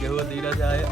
ගෙවුවා ඊට පස්සේ ආය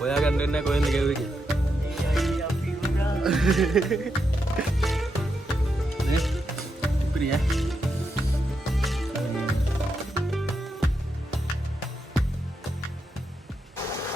හොයාගන්න වෙන්නේ කොහෙන්ද ගෙවුවේ කියලා. නේ ඉපිරිය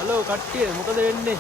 හලෝ කට්ටිය මොකද වෙන්නේ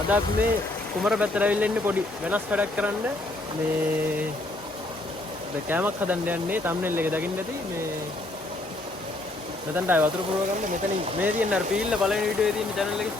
අද අපි මේ කුමර පැත්තට ඇවිල්ලා ඉන්නේ පොඩි වෙනස් වැඩක් කරන්න මේ කෑමක් හදන්න යන්නේ තම්නෙල් එක දකින්න ඇති මේ මෙතනට ආය වතුර පුරව ගන්න මෙතනින් මේ තියෙන අර පීල්ල පළවෙනි වීඩියෝ එකේ තියෙන channel එකේ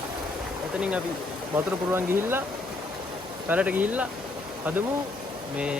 මෙතනින් අපි වතුර පුරවන් ගිහිල්ලා පැලට ගිහිල්ලා හදමු මේ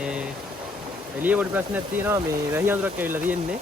එළිය පොඩි ප්‍රශ්නයක් තියෙනවා මේ වැහි අඳුරක් ඇවිල්ලා තියෙන්නේ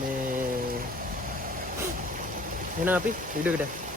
මේ එහෙනම් අපි වීඩියෝ එකට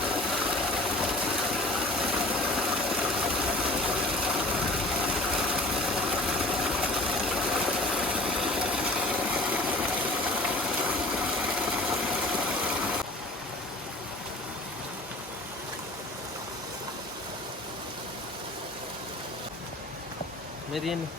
මේ තියෙන්නේ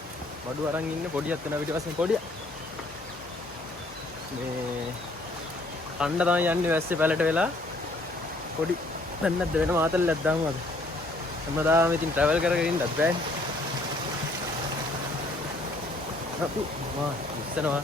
බඩු අරන් ඉන්න පොඩියක් වෙන පිටිපස්සෙන් පොඩිය මේ කණ්ඩ තමයි යන්නේ වැස්සේ පැලට වෙලා පොඩි දැන් නැද්ද වෙන මාතල්ලක් දාමු අද හැමදාම ඉතින් ට්‍රැවල් කරගෙන ඉන්නත් බෑනේ අපි මා ඉස්සනවා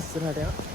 ඉස්සරහට යන්න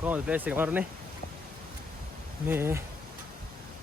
කොහොමද ප්ලේස් එක මරුනේ මේ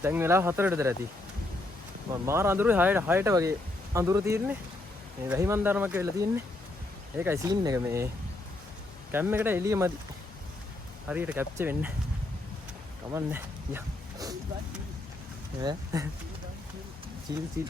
දැන් වෙලා 4ට විතර ඇති මම මාර අඳුරේ 6ට වගේ අඳුර තියෙන්නේ මේ වැහි මන්දාරමක් වෙලා තියෙන්නේ ඒකයි සීන් එක මේ කැම් එකට එළිය මදි හරියට කැප්චර් වෙන්නේ කමන්නේ යා ඈ චිල්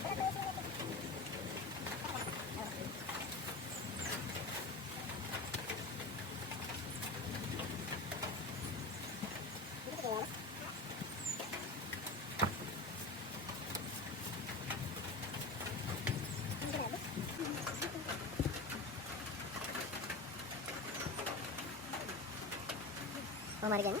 हमारे जाने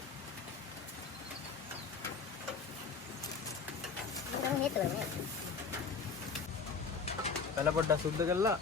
පැල පොඩ්ඩක් සුද්ධ කරලා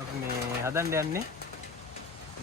අපි මේ හදන්න යන්නේ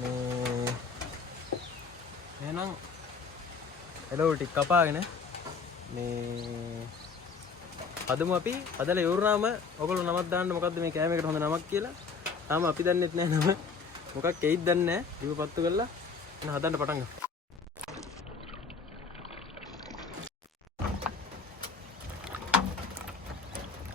මේ එහෙනම් එළවලු ටික කපාගෙන මේ හදමු අපි හදලා ඉවරනාම ඔයගොල්ලෝ නමක් දාන්න මොකද්ද මේ කෑම එකට හොඳ නමක් කියලා තාම අපි දන්නෙත් නෑ නම මොකක් එයිද දන්නේ නෑ ඉව පත්තු කරලා එහෙනම් හදන්න පටන් ගමු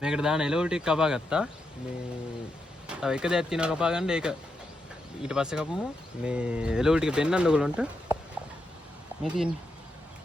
මේකට දාන එළවලු ටික කපා ගත්තා. මේ තව එක දෙයක් තියෙනවා කපා ගන්න. ඒක ඊට පස්සේ කපමු. මේ එළවලු ටික පෙන්නන්න ඔයගොල්ලන්ට. මේ තියෙන්නේ.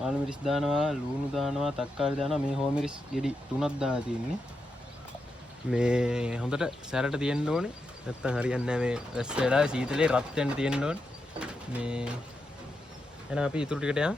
ආලු මිරිස් දානවා, ලුණු දානවා, තක්කාලි දානවා. මේ හෝ මිරිස් ගෙඩි 3ක් දාලා තියෙන්නේ. මේ හොඳට සැරට තියෙන්න ඕනේ. නැත්තම් හරියන්නේ නැහැ. මේ වැස්ස වෙලාවේ සීතලේ රත් වෙන්න තියෙන්න ඕනේ. මේ එහෙනම් අපි ඊටු ටිකට යමු.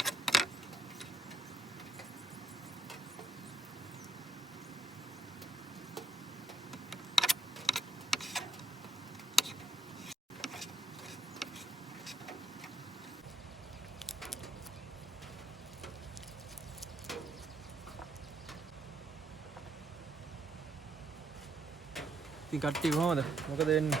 ඉතින් කට්ටිය කොහමද? මොකද වෙන්නේ?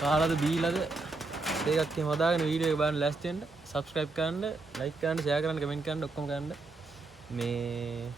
කාලාද බීලාද? දෙකක් එහෙම හදාගෙන වීඩියෝ එක බලන්න ලෑස්ති වෙන්න. subscribe කරන්න, like කරන්න, share කරන්න, comment කරන්න ඔක්කොම කරන්න. මේ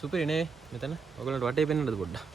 සුපිරි නේ මෙතන. ඔයගොල්ලන්ට වටේ පෙන්වන්නද පොඩ්ඩක්?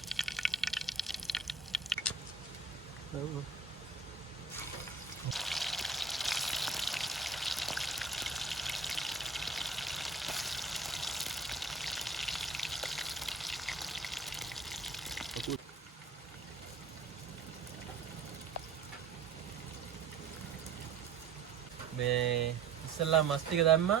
මේ ඉස්සල්ලා මස් ටික දැම්මා.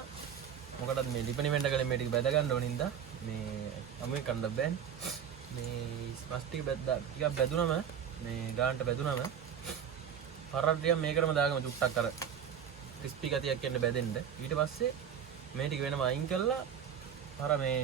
මොකටද මේ ලිපණි වෙන්න කලින් මේ ටික බැද ගන්න ඕනින්ද මේ අමුයි කන්න බෑනේ. මේ මස් ටික බැද්දා ටිකක් බැදුනම මේ ගානට බැදුනම පරද්දියක් මේකටම දාගම චුට්ටක් අර ක්‍රිස්පි ගතියක් එන්න බැදෙන්න. ඊට පස්සේ මේ ටික වෙනම අයින් කරලා අර මේ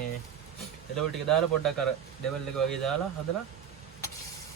එළවලු ටික දාලා පොඩ්ඩක් අර ඩෙවල් එක වගේ දාලා හදලා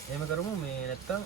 එහෙම කරමු. මේ නැත්තම්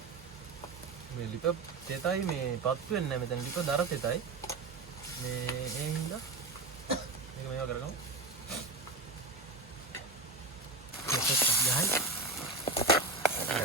මේ ලිප තෙතයි මේ පත්තු වෙන්නේ නැහැ. මෙතන ලිප දර තෙතයි. මේ ඒ හින්දා මේක මේවා කරගමු. යයි.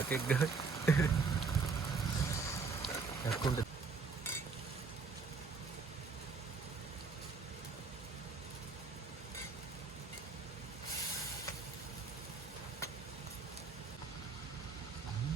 එකෙක් ගහ. යකුන්ට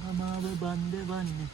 අම්මාව බන්දවන්නේ.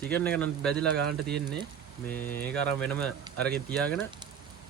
චිකන් එක නම් බැදිලා ගන්නට තියෙන්නේ. මේ ඒක අරන් වෙනම අරගෙන තියාගෙන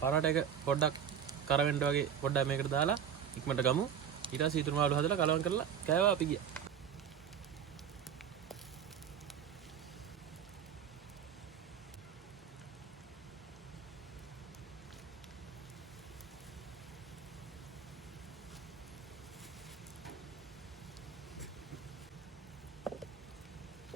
පරාට එක පොඩ්ඩක් කරවෙන්න වගේ පොඩ්ඩක් මේකට දාලා ඉක්මනට ගමු. ඊට පස්සේ ඊතුරු මාළු හදලා කලවම් කරලා කෑවා අපි ගියා.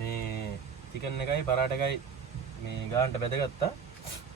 මේ චිකන් එකයි පරාට එකයි මේ ගානට බැදගත්තා.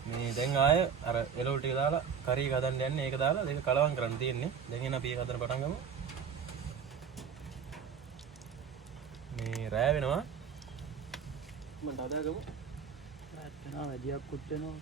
මේ දැන් ආය අර එළවලු ටික දාලා කරි එක හදන්න යන්නේ. ඒක දාලා දෙක කලවම් කරන්න තියෙන්නේ. දැන් එන අපි ඒක හදන්න පටන් ගමු. මේ රෑ වෙනවා. මම හදාගමු. රාත් වෙනවා වැඩියක් කුත් වෙනවා.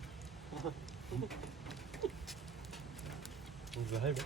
උගහයි බ.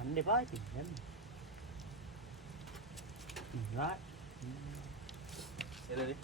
අන්න එපා ඉතින්. රාත් එළදි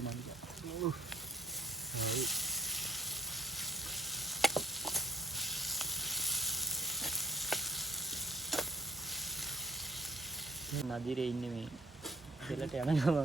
වැඩි මං නදිරේ ඉන්නේ මේ දෙලට යන ගම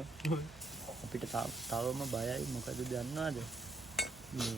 අපිට තවම බයයි මොකද දන්නවද මේ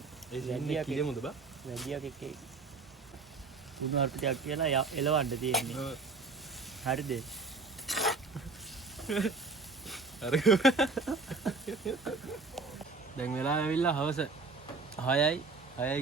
වැඩියක් කියෙමුද බා වැඩියක් එක්ක උණු හර්පිතයක් කියලා එලවන්න තියෙන්නේ හරිද දැන් වෙලා ඇවිල්ලා හවස 6යි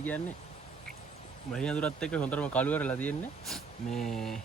කියන්නේ මහි අඳුරත් එක්ක හොඳටම කළු කරලා තියෙන්නේ මේ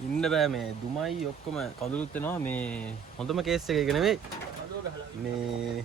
ඉන්න බෑ මේ දුමයි ඔක්කොම කඳුළුත් වෙනවා මේ හොඳම කේස් එක නෙවෙයි මේ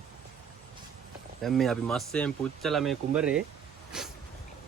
දැන් මේ අපි මස්සෙන් පුච්චලා මේ කුඹරේ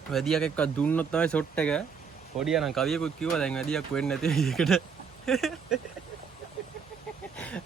වැඩියක් එක්ක දුන්නොත් තමයි ෂොට් එක පොඩියා නම් කවියකුත් කිව්වා දැන් වැඩියක් වෙන්නේ නැති එකට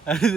හරිද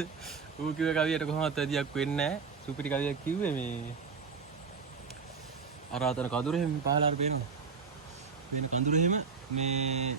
ඌ කිව්ව කවියට කොහොමවත් වැඩියක් වෙන්නේ නැහැ සුපිරි කවියක් කිව්වේ මේ අර අතන කඳුර එහෙම පහලාර පේනවා වෙන කඳුර එහෙම මේ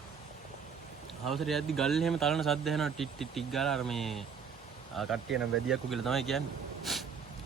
හවසට යද්දි ගල් එහෙම තලන සද්ද ඇහෙනවා ටික් ටික් ටික් ගාලා අර මේ කට්ටිය නම් වැඩියක් කියලා තමයි කියන්නේ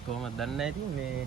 කොහොමද දන්නේ නැහැ ඉතින් මේ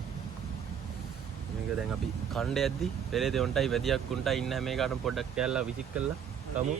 මේක දැන් අපි කණ්ඩ යද්දි පෙරේ දෙවන්ටයි වැඩියක් උන්ටයි ඉන්න හැම එකටම පොඩ්ඩක් කැල්ලා විසික් කළා කමු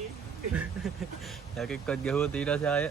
යකෙක්වත් ගැහුවොත් ඊට පස්සේ ආය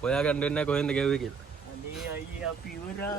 හොයාගන්න වෙන්නේ නැහැ කොහෙන්ද ගැහුවේ කියලා අනේ අයියා අපි ඉවරා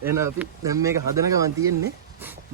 එහෙනම් අපි දැන් මේක හදන ගමන් තියෙන්නේ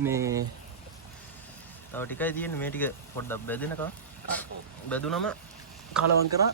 මේ තව ටිකයි තියෙන්නේ මේ ටික පොඩ්ඩක් බෙදෙනකම් බෙදුනම කලවම් කරා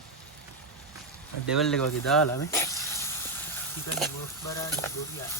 ඩෙවල් එක වගේ දාලා මේ ඉතින් මොස්බරන් දුරියා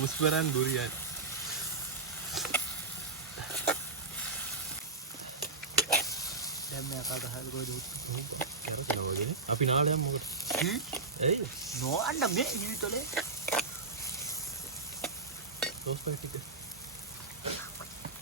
මුස්බරන් දුරියා දැන් මේ අකා ගහලා කොයිද උත් කරනවා වගේ අපි නාල යමු මොකටද එයි නෝන්න මේ ජීවිතේ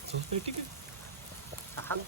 සෝස් පැටික අහල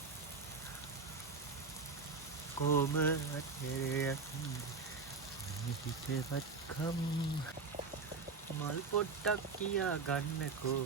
කොමත් හෙරයක් හිතේවත් කම් මල් පොට්ටක් කියා ගන්නකෝ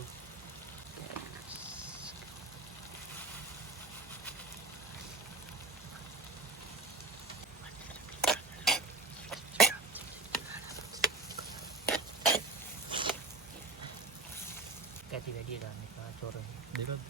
කැටි වැඩි ගන්න එපා චොර දෙකක්ද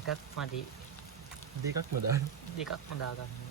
එකක් මදි දෙකක්ම දාන්න දෙකක්ම දාගන්න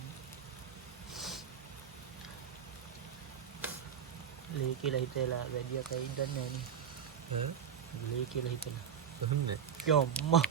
ලේ කියලා හිතලා වැඩියක් ඇයි දන්නේ නැහැ නේ ලේ කියලා හිතලා හොන්නේ යම්මා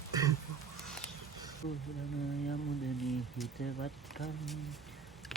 යමුදනි හිතවත්කම්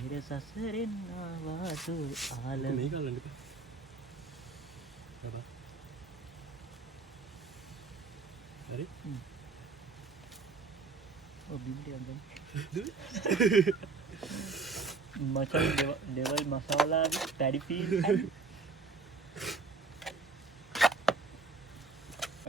ඉර සසරෙන් ආවාතු ආලම මේක අල්ලන්න බා හරි ඔබින්ට යන්න මචන් ඩෙවල් මසාලා පැඩිපීල්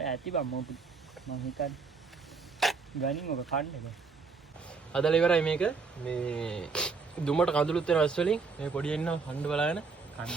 ඇති බම් මම හිතන්නේ ගනින් ඔක කන්න එක අදලා ඉවරයි මේක මේ දුමට කඳුළුත් වෙන රස් වලින් මේ පොඩි එන්න හඬ බලාගෙන කන්න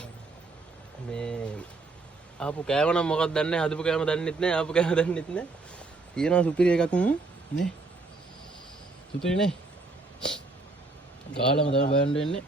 මේ ආපු කෑම නම් මොකක්ද දන්නේ නැහැ හදපු කෑම දන්නෙත් නැහැ ආපු කෑම දන්නෙත් නැහැ තියෙනවා සුපිරි එකක් නේ සුපිරි නේ කාලම තමයි බලන්න වෙන්නේ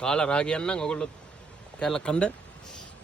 කාලා රා කියන්නම් ඔයගොල්ලෝ කෑල්ලක් කන්න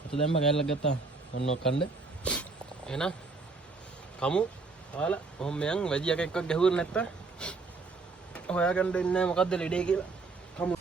අත දැම්ම කෑල්ලක් ගත්තා ඔන්න ඔක් කන්න එහෙනම් කමු කාලා ඔහොම මෙයන් වැඩියක් එක්කක් ගැහුවර නැත්තම් හොයාගන්න දෙන්නේ නැහැ මොකද්ද ලෙඩේ කියලා කමු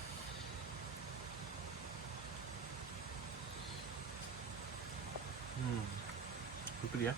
සුපිරියා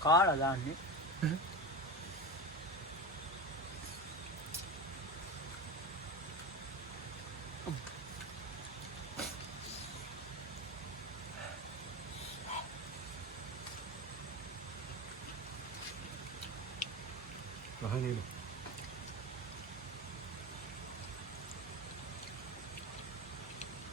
කාලා දාන්නේ වහගෙන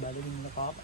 බඩගින්න කාප.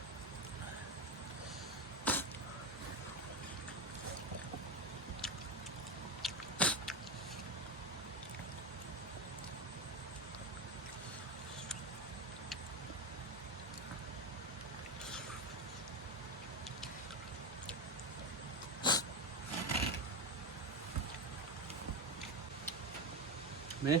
මේ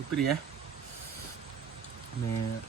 ඉපිරි මේ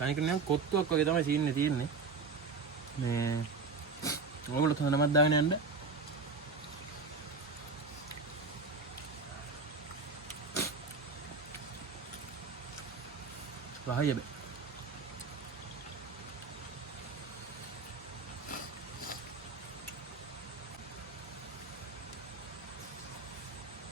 අනිකනම් කොත්තුවක් වගේ තමයි සීන්නේ තියෙන්නේ මේ ඔයගොල්ලෝ තව නමක් දාගෙන යන්න වහය බෑ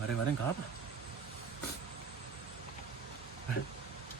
Bareng-bareng ke apa?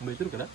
Mbak itu kada?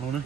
Mana?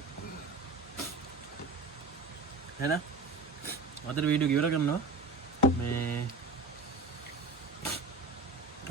Mana? Ada video gimana kan no? Me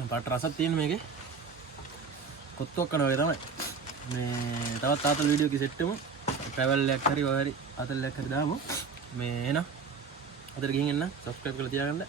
පාට රසක් තියෙන මේකේ කොත්තුවක් කරනවා වගේ තමයි මේ තවත් ආතල් වීඩියෝ එකේ සෙට් එකමු ට්‍රැවල් එකක් හරි ඔය හරි ආතල් එකක් හරි දාමු මේ එන අතට ගිහින් එන්න සබ්ස්ක්‍රයිබ් කරලා තියාගන්න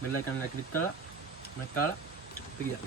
බෙල් අයිකන් එක ක්ලික් කරලා මැක් කාලා පිටිය